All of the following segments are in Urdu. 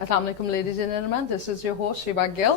Assalamu alaikum, ladies and gentlemen. This is your host Shiva Gill.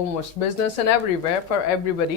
almost business and everywhere for everybody,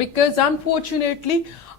because unfortunately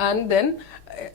And then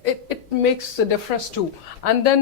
it makes a difference too. And then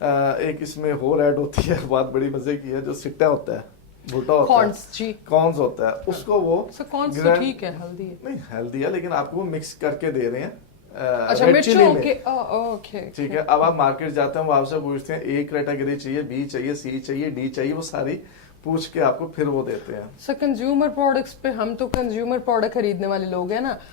ایک اس میں اور ایڈ ہوتی ہے, بات بڑی مزے کی ہے, جو سٹا ہوتا ہے, بھٹا ہوتا کارنز جی, ہے, کارنز ہوتا ہے, اس کو وہ کارنز تو ٹھیک ہے, ہیلدی ہے, نہیں ہیلدی ہے لیکن آپ کو وہ مکس کر کے دے رہے ہیں اچھا ریڈ چلی مرچوں میں, کے, اوکے ٹھیک ہے. اب آپ مارکیٹ جاتے ہیں, وہ آپ سے پوچھتے ہیں اے کیٹیگری چاہیے, بی چاہیے, سی چاہیے, ڈی چاہیے, وہ ساری پوچھ کے آپ کو پھر وہ دیتے ہیں. سر کنزیومر پروڈکٹس پہ, ہم تو کنزیومر پروڈکٹ خریدنے والے لوگ ہیں نا,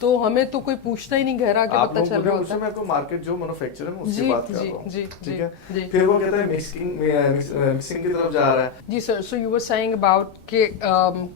تو ہمیں تو کوئی پوچھتا ہی نہیں گھر آ کے پتہ چل رہا ہوتا ہے. میں آپ کو مارکیٹ جو مینوفیکچرر ہے اس کی جی بات کر جی رہا ہوں, جی ٹھیک ہے. جی. پھر وہ کہتا ہے مکسنگ کی طرف جا رہا ہے. جی sir, so you were seeing about کہ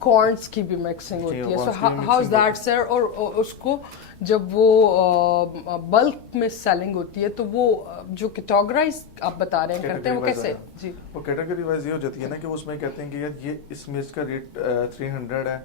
کارنز کی بھی مکسنگ ہوتی ہے, so how is that sir, اور اس کو جب وہ بلک میں سیلنگ ہوتی ہے تو وہ جو کیٹاگرائز آپ بتا رہے ہیں کرتے ہیں وہ کیسے؟ جی وہ کیٹیگری وائز یہ ہو جاتی ہے نا کہ اس میں کہتے ہیں کہ یار یہ اس مرچ کا ریٹ 300 ہے,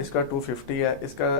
اس کا 250 ہے, اس کا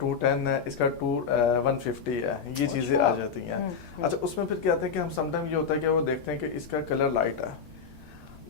210 ہے, اس کا 150 ہے, یہ چیزیں آ جاتی ہیں. اچھا اس میں پھر کیا ہیں کہ ہم سم ٹائم یہ ہوتا ہے کہ وہ دیکھتے ہیں کہ اس کا کلر لائٹ ہے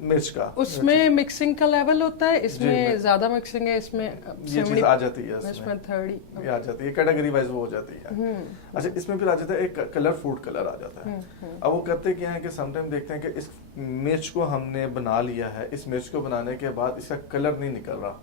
مرچ کا, اس میں مکسنگ کا لیول ہوتا ہے, اس میں زیادہ مکسنگ ہے, اس میں یہ چیز آ جاتی ہے, اس میں 30 یہ آ جاتی ہے, کیٹیگری وائز وہ ہو جاتی ہے. اچھا اس میں پھر آ جاتا ہے ایک کلر, فوڈ کلر آ جاتا ہے. اب وہ کرتے کیا ہے کہ سم ٹائم دیکھتے ہیں کہ اس مرچ کو ہم نے بنا لیا ہے, اس مرچ کو بنانے کے بعد اس کا کلر نہیں نکل رہا,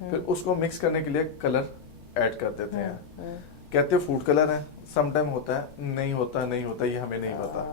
پھر اس کو مکس کرنے کے لیے کلر ایڈ کر دیتے ہیں, کہتے ہیں فوڈ کلر ہے, سم ٹائم ہوتا ہے, نہیں ہوتا, یہ ہمیں نہیں پتا,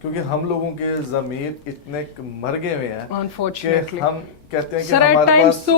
کیونکہ ہم لوگوں کے ضمیر اتنے مر گئے ہوئے ہیں کہ ہم کہتے ہیں کہ ہمارے پاس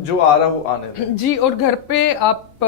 جو آ رہا وہ آنے دیں. جی, اور گھر پہ آپ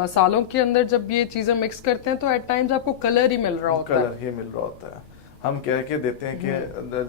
مسالوں کے اندر جب یہ چیزیں مکس کرتے ہیں تو ایٹ ٹائمز آپ کو کلر ہی مل رہا ہوتا ہے, کلر ہی مل رہا ہوتا ہے. ہم کہہ کے دیتے ہیں کہ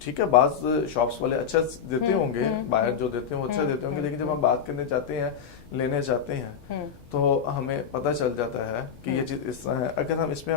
ٹھیک ہے, بعض شاپس والے اچھا دیتے ہوں گے, باہر جو دیتے ہیں وہ اچھا دیتے ہوں گے, لیکن جب ہم بات کرنے چاہتے ہیں, لینے چاہتے ہیں, تو ہمیں پتہ چل جاتا ہے کہ یہ چیز اس طرح ہے. اگر ہم اس میں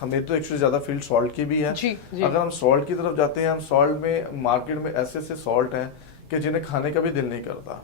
ہمیں تو ایکچولی زیادہ فیلڈ سالٹ کی بھی ہے, اگر ہم سالٹ کی طرف جاتے ہیں, ہم سالٹ میں مارکیٹ میں ایسے سالٹ ہیں کہ جنہیں کھانے کا بھی دل نہیں کرتا.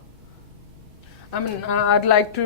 I mean, I'd like to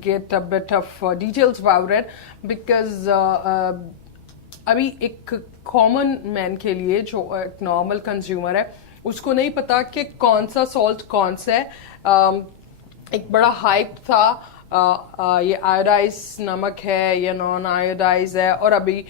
get a bit of details about it because ابھی ایک کامن مین کے لیے جو ایک نارمل کنزیومر ہے اس کو نہیں پتا کہ کون سا سالٹ کون سا ہے. ایک بڑا ہائپ تھا یہ آیوڈائز نمک ہے یا نان آیوڈائز ہے, اور ابھی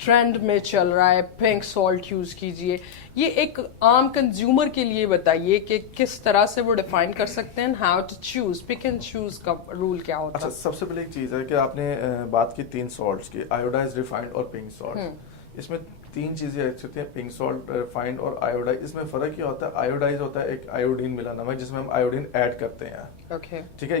ٹرینڈ میں چل رہا ہے پنک سالٹ یوز کیجئے. یہ ایک عام کنزیومر کے لیے بتائیے کہ کس طرح سے وہ ڈیفائن کر سکتے ہیں, how to choose, pick and choose کا رول کیا ہوتا ہے؟ اچھا سب سے پہلے ایک چیز ہے کہ آپ نے بات کی 3 سالٹس کی, آیوڈائز, ریفائنڈ اور پنک سالٹ. اس میں 3 چیزیں ہوتی ہیں, پنک سالٹ, ریفائنڈ اور آیوڈائز. اس میں فرق کیا ہوتا ہے, آیوڈائز ہوتا ہے ایک آیوڈین ملا نمک جس میں ہم آیوڈین ایڈ کرتے ہیں, ٹھیک ہے.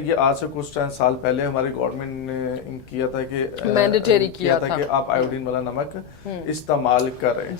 یہ آج سے کچھ چند سال پہلے ہماری گورنمنٹ نے کیا تھا کہ مینڈیٹری کیا تھا کہ آپ آیوڈین والا نمک استعمال کریں.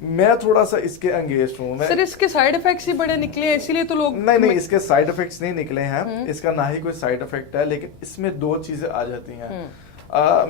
میں تھوڑا سا اس کے انگیزڈ ہوں. سر اس کے سائیڈ افیکٹس ہی بڑے نکلے ہیں, اسی لیے تو لوگ نہیں, اس کے سائیڈ افیکٹس نہیں نکلے ہیں, اس کا نہ ہی کوئی سائیڈ افیکٹ ہے, لیکن اس میں 2 چیزیں آ جاتی ہیں.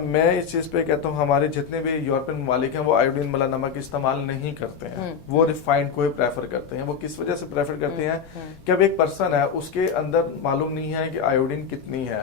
میں اس چیز پہ کہتا ہوں ہمارے جتنے بھی یورپین ممالک ہیں وہ آیوڈین والا نمک استعمال نہیں کرتے ہیں, وہ ریفائنڈ کو ہی پریفر کرتے ہیں. وہ کس وجہ سے پریفر کرتے ہیں کہ اب ایک پرسن ہے, اس کے اندر معلوم نہیں ہے کہ آیوڈین کتنی ہے.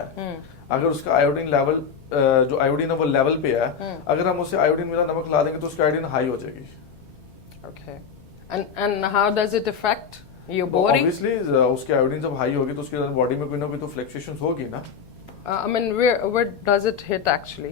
اگر اس کا آیوڈین لیول جو آیوڈین ہے وہ لیول پہ ہے, اگر ہم اسے آیوڈین والا نمک لا دیں گے تو اس کا آیوڈین ہائی ہو جائے گی. Okay. And how does it affect your body? Obviously اس کی آیوڈین جب ہائی ہوگی تو اس کے باڈی میں کوئی نہ کوئی تو فلیکچویشنز ہوگی نا. I mean, where does it hit actually?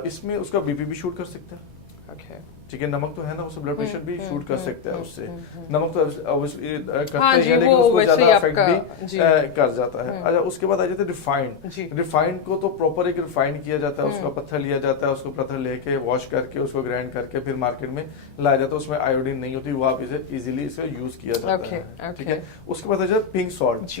اس میں اس کا بی پی بھی شوٹ کر سکتا ہے. Okay. ٹھیک ہے, نمک تو ہے نا, اس سے بلڈ پریشر بھی شوٹ کر سکتا ہے. اس سے نمک تو کرتا ہاں ہی جی, ہے, لیکن اس کو زیادہ وہ افیکٹ بھی کر جاتا ہے. اچھا اس کے بعد آ جاتے ہیں ریفائنڈ. ریفائنڈ کو تو پراپر ایک ریفائنڈ کیا جاتا ہے, اس کا پتھر لیا جاتا ہے, اس کو پتھر لے کے واش کر کے اس کو گرائنڈ کر کے پھر مارکیٹ میں لایا جاتا ہے. اس میں آیوڈین نہیں ہوتی, وہ آپ اسے ایزیلی اس کا یوز کیا جاتا ہے. ٹھیک ہے. اس کے بعد آ جاتا ہے پنک سالٹ.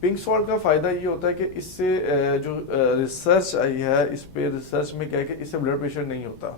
پنک سالٹ کا فائدہ یہ ہوتا ہے کہ اس سے جو ریسرچ آئی ہے اس پہ, ریسرچ میں کیا ہے کہ اس سے بلڈ پریشر نہیں ہوتا.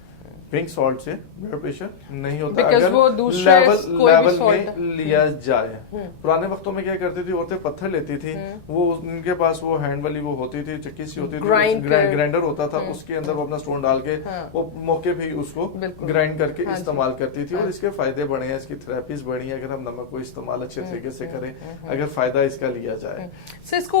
پنک سالٹ سے بلڈ پریشر نہیں ہوتا اگر لیول میں لیا جائے. پرانے وقتوں میں کیا کرتی تھی عورتیں, پتھر لیتی تھی, وہ ان کے پاس وہ ہینڈ والی وہ ہوتی تھی, چکی سی ہوتی تھی, گرائنڈر ہوتا تھا, اس کے اندر وہ اپنا اسٹون ڈال کے وہ موقع پہ اس کو گرائنڈ کر کے استعمال کرتی تھی. اور اس کے فائدے بڑھے ہیں, اس کی تھراپیز بڑھی ہیں اگر ہم نمک کو استعمال اچھے طریقے سے کریں, اگر فائدہ اس کا لیا جائے. اس کو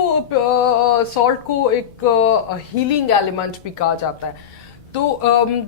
سالٹ کو ایک ہیلنگ ایلیمنٹ بھی کہا جاتا ہے. تو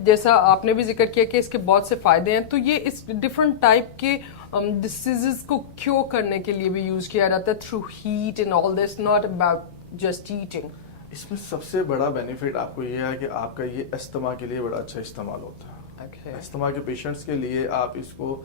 جیسا آپ نے بھی ذکر کیا کہ اس کے بہت سے فائدے ہیں, تو یہ اس ڈفرنٹ ٹائپ کے ڈیزیزز کو کیور کرنے کے لیے بھی یوز کیا جاتا ہے through heat and all this, not about just eating. اس میں سب سے بڑا بینیفٹ آپ کو یہ ہے کہ آپ کا یہ استما کے لیے بڑا اچھا استعمال ہوتا ہے. استما کے پیشنٹس کے لیے آپ اس کو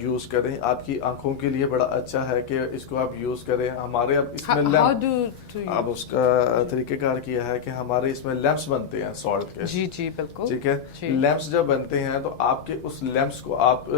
یوز کریں. آپ کی آنکھوں کے لیے بڑا اچھا ہے کہ اس کو آپ یوز کریں. ہمارے اب اس میں اب اس کا طریقہ کار کیا ہے کہ ہمارے اس میں لیمپس بنتے ہیں سالٹ کے. جی جی بالکل ٹھیک ہے. لیمپس جب بنتے ہیں تو آپ کے اس لیمپس کو آپ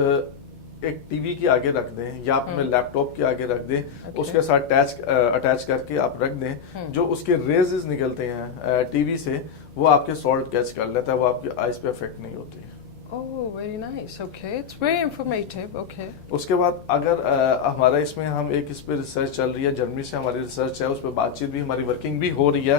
ایک ٹی وی کے آگے رکھ دیں یا اپنے لیپ ٹاپ کے آگے رکھ دیں. اس کے ساتھ اٹیچ کر کے آپ رکھ دیں. جو اس کے ریزز نکلتے ہیں ٹی وی سے وہ آپ کے سالٹ کیچ کر لیتا ہے. وہ آپ کی آئیز پہ افیکٹ نہیں ہوتی ہے. Oh, very nice. Okay, it's very informative. Okay. اس کے بعد اگر ہمارا اس میں ہم ایک اس پہ ریسرچ چل رہی ہے, جرمنی سے ہماری ریسرچ ہے, اس پہ بات چیت بھی ہماری ورکنگ بھی ہو رہی ہے.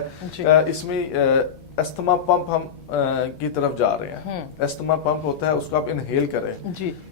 اس میں استما پمپ ہم کی طرف جا رہے ہیں. استما پمپ ہوتا ہے, اس کو آپ انہیل کریں.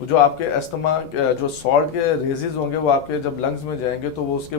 جو آپ کے استما جو سالٹ کے ریزز ہوں گے وہ آپ کے جب لنگز میں جائیں گے تو وہ اس کے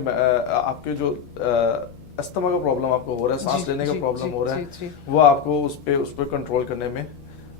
آپ کے جو استما کا پرابلم آپ کو ہو رہا ہے, سانس لینے کا پرابلم ہو رہا ہے, وہ آپ کو اس پہ کنٹرول کرنے میں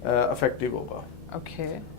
افیکٹو ہوگا.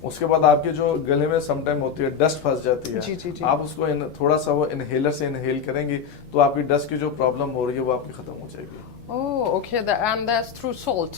اس کے بعد آپ کے جو گلے میں سم ٹائم ہوتی ہے ڈسٹ پھنس جاتی ہے, آپ اس کو تھوڑا سا وہ انہیلر سے انہیل کریں گی تو آپ کی ڈسٹ کی جو پرابلم ہو رہی ہے وہ آپ کی ختم ہو جائے گی. Oh, okay, and that's through salt.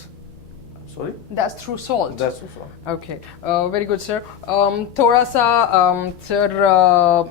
Sorry? That's through salt. That's through salt. Okay, very good, sir. تھوڑا سا سر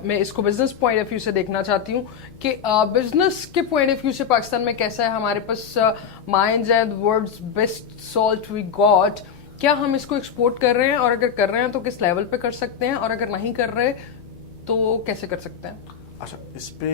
میں اس کو بزنس پوائنٹ آف ویو سے دیکھنا چاہتی ہوں کہ بزنس کے پوائنٹ آف ویو سے پاکستان میں کیسا ہے. ہمارے پاس mines and world's best salt we got. کیا ہم اس کو ایکسپورٹ کر رہے ہیں, اور اگر کر رہے ہیں تو کس لیول پہ کر سکتے ہیں, اور اگر نہیں کر رہے تو کیسے کر سکتے ہیں؟ اچھا, اس پہ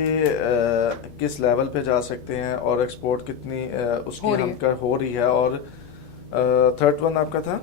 کس لیول پہ جا سکتے ہیں اور ایکسپورٹ کتنی اس کی ہم کر ہو رہی ہے, اور تھرڈ ون آپ کا تھا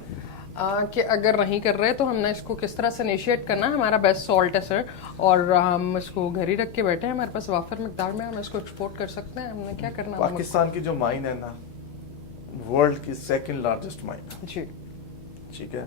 کہ اگر نہیں کر رہے تو ہم نے اس کو کس طرح سے انیشیٹ کرنا. ہمارا بیسٹ سالٹ ہے سر, اور ہم اس کو گھر ہی رکھ کے بیٹھے ہیں, ہمارے پاس وافر مقدار میں, ہم اس کو ایکسپورٹ کر سکتے ہیں. ہم نے کیا کرنا؟ پاکستان کی جو مائن ہے نا, ورلڈ کی سیکنڈ لارجسٹ مائن ہے. جی ٹھیک ہے.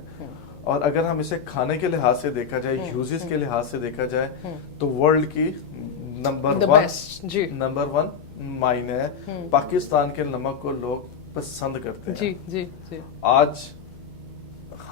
اور اگر ہم اسے کھانے کے لحاظ سے دیکھا جائے, یوزز کے لحاظ سے دیکھا جائے تو ورلڈ کی نمبر ون مائن ہے. پاکستان کے نمک کو لوگ پسند کرتے ہیں. جی جی جی. آج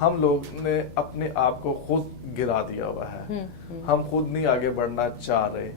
ہم لوگ نے اپنے آپ کو خود گرا دیا ہوا ہے, ہم خود نہیں آگے بڑھنا چاہ رہے.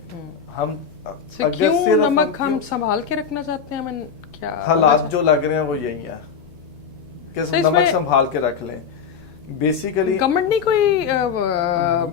ہم کیوں نمک ہم سنبھال کے رکھنا چاہتے ہیں؟ کیا حالات جو لگ رہے ہیں وہ یہی ہے کہ نمک سنبھال کے رکھ لیں. بیسیکلی گورنمنٹ نہیں کوئی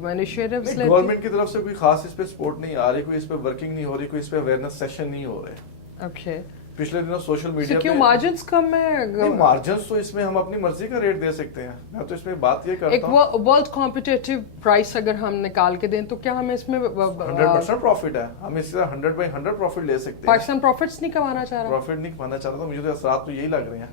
انیشیٹیوز لیتی؟ گورنمنٹ کی طرف سے کوئی خاص اس پہ سپورٹ نہیں آ رہی, کوئی اس پہ ورکنگ نہیں ہو رہی, کوئی اس پہ اویئرنس سیشن نہیں ہو رہے. اوکے. پچھلے دنوں سوشل میڈیا پہ مارجنز کم ہے. مارجنز تو اس میں ہم اپنی مرضی کا ریٹ دے سکتے ہیں. میں تو اس میں بات یہ کرتا ہوں ایک ورلڈ کمپیٹیٹو پرائس اگر ہم نکال کے دیں تو کیا ہمیں اس میں 100% پروفٹ ہے. ہم اس سے 100/100 پروفٹ لے سکتے ہیں. پاکستان پروفٹس نہیں کمانا چاہ رہا, پروفٹ نہیں کمانا چاہ رہا, تو مجھے تو اثرات تو یہی لگ رہے ہیں.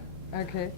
اوکے.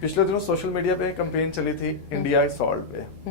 پچھلے دنوں سوشل میڈیا پہ کمپین چلی تھی انڈیا سالٹ پہ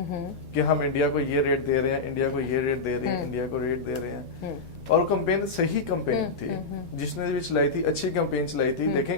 کہ ہم انڈیا کو یہ ریٹ دے رہے ہیں, انڈیا کو یہ ریٹ دے رہے ہیں, انڈیا کو ریٹ دے رہے ہیں. اور کمپین صحیح کمپین تھی, جس نے بھی چلائی تھی اچھی کمپین چلائی تھی. لیکن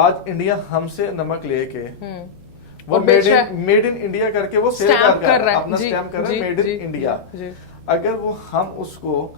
آج انڈیا ہم سے نمک لے کے وہ میڈ ان انڈیا کر کے وہ سیل کر رہا ہے, اپنا اسٹیمپ کر رہا ہے میڈ ان انڈیا. اگر وہ ہم اس کو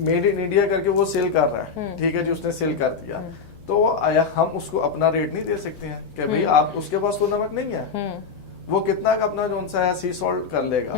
میڈ ان انڈیا کر کے وہ سیل کر رہا ہے, ٹھیک ہے جی, اس نے سیل کر دیا, تو آیا ہم اس کو اپنا ریٹ نہیں دے سکتے ہیں کہ بھئی آپ اس کے پاس تو نمک نہیں ہے, وہ کتنا کا اپنا جو سا ہے سی سالٹ کر لے گا.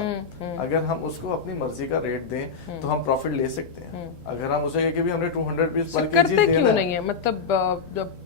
اگر ہم اس کو اپنی مرضی کا ریٹ دیں تو ہم پروفٹ لے سکتے ہیں. اگر ہم اسے کہ ہم نے 200 روپیز پر کیجی دینا کیوں نہیں ہے, مطلب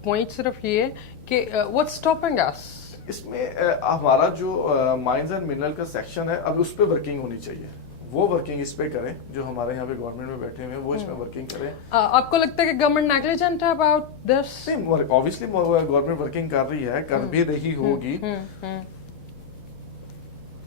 پوائنٹ صرف یہ ہے کہ what's stopping us. اس میں ہمارا جو مائنز اینڈ منرل کا سیکشن ہے, اب اس پہ ورکنگ ہونی چاہیے. وہ ورکنگ اس پہ کریں, جو ہمارے یہاں پہ گورنمنٹ میں بیٹھے ہوئے ہیں وہ اس میں ورکنگ کریں. آپ کو لگتا ہے کہ گورنمنٹ نیگلیجنٹ ہے about this? obviously government working کر رہی ہے, کر بھی رہی ہوگی,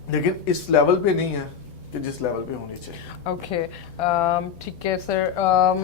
لیکن اس لیول پہ نہیں ہے کہ جس لیول پہ ہونی چاہیے. اوکے ٹھیک ہے سر.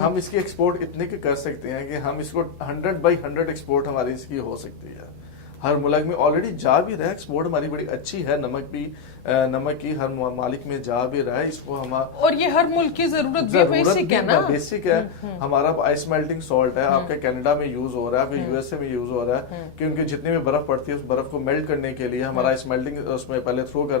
ہم اس کی ایکسپورٹ اتنے کے کر سکتے ہیں کہ ہم اس کو 100/100 ایکسپورٹ ہماری اس کی ہو سکتی ہے. ہر ملک میں آلریڈی جا بھی رہا ہے, ایکسپورٹ ہماری بڑی اچھی ہے. نمک کی ہر مالک میں جا بھی رہا ہے. اس کو اور یہ ہر ملک کی ضرورت بھی بیسک ہے نا, بیسک ہے. ہمارا آئس میلٹنگ سالٹ ہے, آپ کا کینیڈا میں یوز ہو رہا ہے, آپ کا یو ایس اے میں یوز ہو رہا ہے, کہ ان کی جتنی بھی برف پڑتی ہے اس برف کو میلٹ کرنے کے لیے ہمارا آئس میلٹنگ اس میں پہلے تھرو کر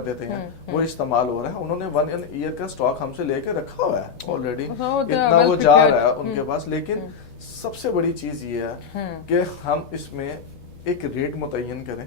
دیتے ہیں, وہ استعمال ہو رہا ہے. انہوں نے 1 ایئر کا اسٹاک ہم سے لے کے رکھا ہوا ہے آلریڈی, اتنا وہ جا رہا ہے ان کے پاس. لیکن سب سے بڑی چیز یہ ہے کہ ہم اس میں ایک ریٹ متعین کریں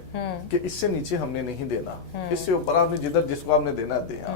کہ اس سے نیچے ہم نے نہیں دینا, اس سے اوپر آپ نے جدھر جس کو آپ نے دینا دیا.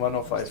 105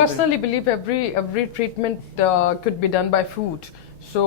personally believe every treatment could be done by food. So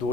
2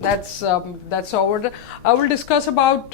That's over. I will discuss about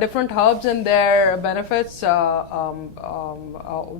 different herbs and their benefits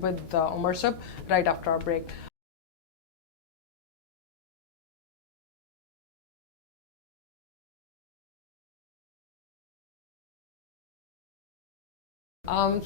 with Umar Sab right after our break.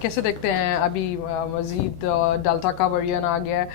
کیسے دیکھتے ہیں ابھی مزید ڈیلٹا کا ویرین آ گیا ہے,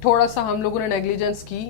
تھوڑا سا ہم لوگوں نے نیگلیجنس کی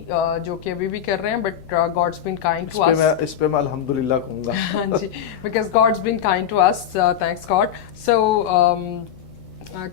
جو کہ ابھی بھی کر رہے ہیں, but God's been kind to us. اس پہ میں الحمدللہ کہوں گا. ہاں جی, because God's been kind to us, thanks God. So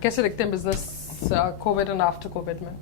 کیسے دیکھتے ہیں business Covid and after Covid میں؟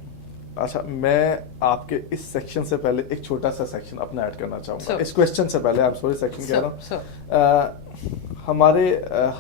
اچھا, میں آپ کے اس سیکشن سے پہلے ایک چھوٹا سا سیکشن اپنا ایڈ کرنا چاہوں گا اس کوسچن سے پہلے. آپ سوری سیکشن کہہ رہا ہوں. ہمارے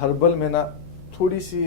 ہربل میں نا تھوڑی سی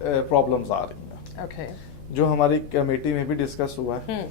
پرابلمز آ رہی ہیں. اوکے. جو ہماری کمیٹی میں بھی ڈسکس ہوا ہے.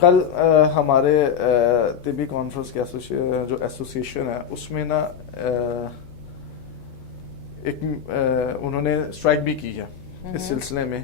کل ہمارے طبی کانفرنس کے جو ایسوسیشن ہے اس میں نا ایک انہوں نے اسٹرائک بھی کی ہے اس سلسلے میں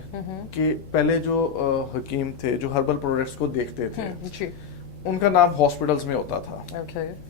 کہ پہلے جو حکیم تھے جو ہربل پروڈکٹس کو دیکھتے تھے ان کا نام ہاسپٹلز میں ہوتا تھا,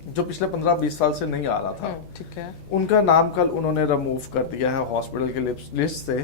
جو پچھلے 15-20 سال سے نہیں آ رہا تھا. ٹھیک ہے. ان کا نام کل انہوں نے ریموو کر دیا ہے ہاسپٹل کے لسٹ سے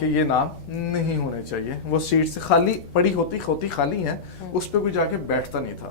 کہ یہ نام نہیں ہونے چاہیے. وہ سیٹ سے خالی پڑی ہوتی خالی ہیں, اس پہ کوئی جا کے بیٹھتا نہیں تھا,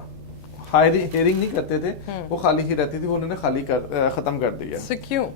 ہیئرنگ نہیں کرتے تھے, وہ خالی ہی رہتی تھی. وہ انہوں نے ختم کر دیا. کیوں؟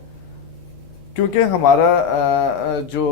کیونکہ ہمارا جو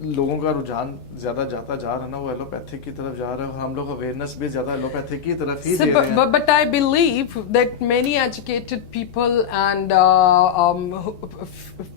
لوگوں کا رجحان زیادہ جاتا جا رہا ہے نا وہ ایلوپیتھک کی طرف جا رہا ہے, اور ہم لوگ اویئرنس بھی زیادہ ایلوپیتھک کی طرف ہی دے رہے ہیں. But I believe that many educated people and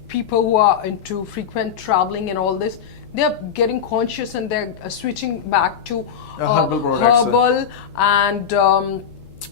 people who are into frequent traveling and all this, they are getting conscious and they're switching back to herbal products, herbal and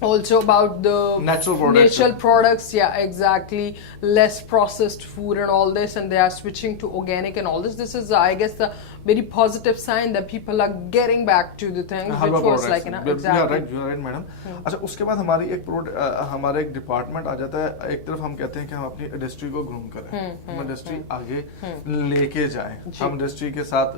also about the natural products. Yeah, exactly. Less processed food and all this, and they are switching to organic and all this. This is, I guess, the very positive sign that people are getting back to the thing which was like, exactly. You're right, madam. اچھا, اس کے بعد ہمارا ایک ڈپارٹمنٹ آ جاتا ہے. ایک طرف ہم کہتے ہیں کہ ہم اپنی انڈسٹری کو گروم کریں, ہم انڈسٹری آگے لے کے جائیں, ہم انڈسٹری کے ساتھ,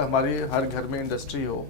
ہماری ہر گھر میں انڈسٹری ہو.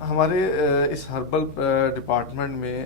ہمارے اس ہربل ڈپارٹمنٹ میں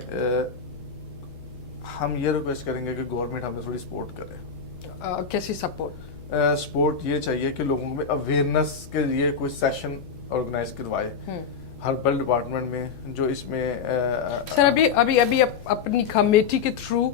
ہم یہ ریکویسٹ کریں گے کہ گورنمنٹ ہمیں تھوڑی سپورٹ کرے. کیسی سپورٹ؟ سپورٹ یہ چاہیے کہ لوگوں میں اویئرنس کے لیے کوئی سیشن آرگنائز کروائے ہربل ڈپارٹمنٹ میں, جو اس میں سر ابھی اپنی کمیٹی کے تھرو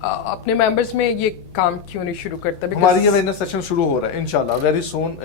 اپنے ممبرز میں یہ کام کیوں نہیں شروع کرتا؟ ہماری اویئرنس سیشن شروع ہو رہا ہے انشاءاللہ ویری سون.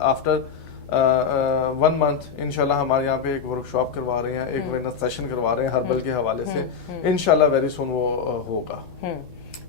آفٹر 1 month انشاءاللہ ہمارے یہاں پہ ایک ورک شاپ کروا رہے ہیں, ایک اویئرنس سیشن کروا رہے ہیں ہربل کے حوالے سے. انشاءاللہ ویری سون وہ ہوگا.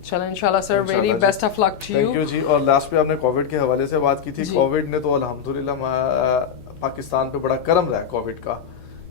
چلیں انشاءاللہ sir, very best of luck to you. Thank you جی. اور لاسٹ پہ آپ نے کووڈ کے حوالے سے بات کی تھی. کووڈ نے تو الحمدللہ پاکستان پہ بڑا کرم رہا ہے کووڈ کا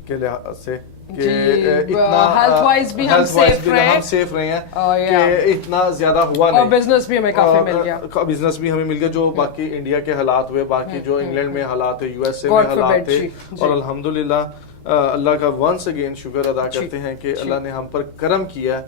کے لحاظ سے کہ ہیلتھ وائز بھی ہم سیف رہے ہیں کہ اتنا زیادہ ہوا نہیں, اور بزنس بھی ہمیں کافی مل گیا. بزنس بھی ہمیں مل گیا. جو باقی انڈیا کے حالات ہوئے, باقی جو انگلینڈ میں حالات تھے, USA میں حالات تھے, اور الحمدللہ اللہ کا ونس اگین شکر ادا کرتے ہیں کہ اللہ نے ہم پر کرم کیا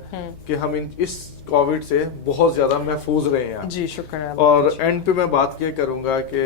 کہ ہم اس کووڈ سے بہت زیادہ محفوظ رہے ہیں. جی شکر ہے. اور اینڈ پہ میں بات یہ کروں گا کہ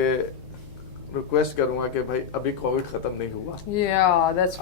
ریکویسٹ کروں گا کہ بھائی ابھی کووڈ ختم نہیں ہوا,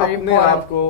اپنے آپ کو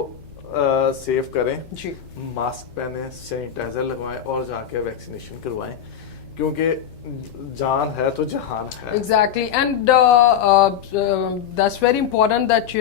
سیف کریں, ماسک پہنیں, سینیٹائزر لگوائیں اور جا کے ویکسینیشن کروائیں, کیونکہ جان ہے تو جہان ہے. Exactly, and that's very important that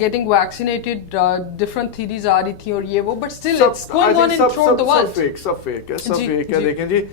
getting vaccinated, different theories آ رہی تھیں اور یہ وہ, but still it's going on in throughout the world. Sub fake ہے. دیکھیں جی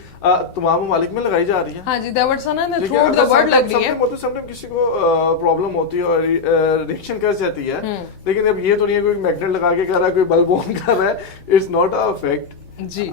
تمام ممالک میں لگائی جا رہی ہے. ہاں جی, throughout the world لگ رہی ہے. Sometimes کسی کو پرابلم ہوتی ہے اور ریئیکشن کر جاتی ہے, لیکن اب یہ تو نہیں ہے کوئی میگنیٹ لگا کے کر رہا ہے, کوئی بلب آن کر رہا ہے. اٹس ناٹ اے فیکٹ, جی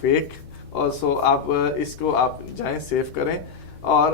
فیک. اور سو آپ اس کو آپ جائیں سیف کریں. اور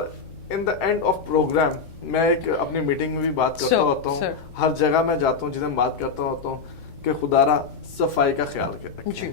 ان دا اینڈ آف پروگرام میں ایک اپنی میٹنگ میں بھی بات کرتا ہوتا ہوں, ہر جگہ میں جاتا ہوں جسے میں بات کرتا ہوتا ہوں کہ خدا را صفائی کا خیال رکھیں.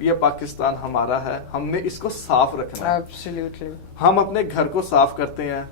یہ پاکستان ہمارا ہے, ہم نے اس کو صاف رکھنا ہے. ہم اپنے گھر کو صاف کرتے ہیں,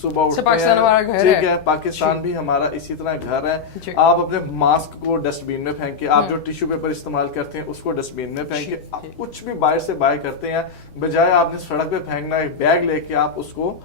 صبح اٹھتے ہیں, ٹھیک ہے, پاکستان بھی ہمارا اسی طرح گھر ہے. آپ اپنے ماسک کو ڈسٹ بین میں پھینکیں, آپ جو ٹیشو پیپر استعمال کرتے ہیں اس کو ڈسٹ بین میں پھینکیں. آپ کچھ بھی باہر سے بائی کرتے ہیں, بجائے آپ نے سڑک پہ پھینکنا, ایک بیگ لے کے آپ اس کو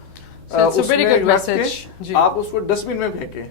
آپ اس کو ڈسٹ بین میں پھینکیں.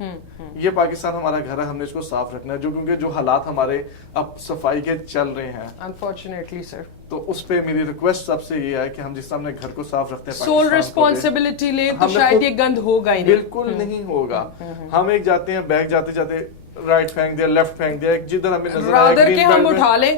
یہ پاکستان ہمارا گھر ہے, ہم نے اس کو صاف رکھنا ہے, کیونکہ جو حالات ہمارے اب صفائی کے چل رہے ہیں انفارچونیٹلی سر, تو اس پہ میری ریکویسٹ سب سے یہ ہے کہ ہم جس طرح اپنے گھر کو صاف رکھتے ہیں سول ریسپانسبلٹی لیں تو شاید یہ گند ہوگا ہی نہیں. بالکل نہیں ہوگا. ہم ایک جاتے ہیں, بیگ جاتے جاتے رائٹ پھینک دیا, لیفٹ پھینک دیا, جدھر ہمیں نظر رادر کے ہم اٹھا لیں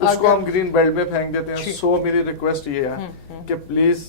اس کو ہم گرین بیلٹ میں پھینک دیتے ہیں. سو میری ریکویسٹ یہ ہے کہ please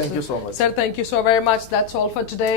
Thank you so much. Sir, thank you so very much. That's all for today.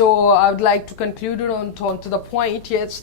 So I would like to conclude it on to the point. Yes,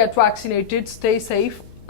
Get vaccinated. Stay safe.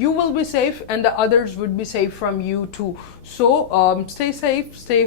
you will be safe and the others would be safe from you too. So stay safe, stay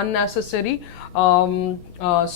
unnecessary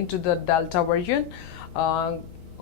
into the Delta version.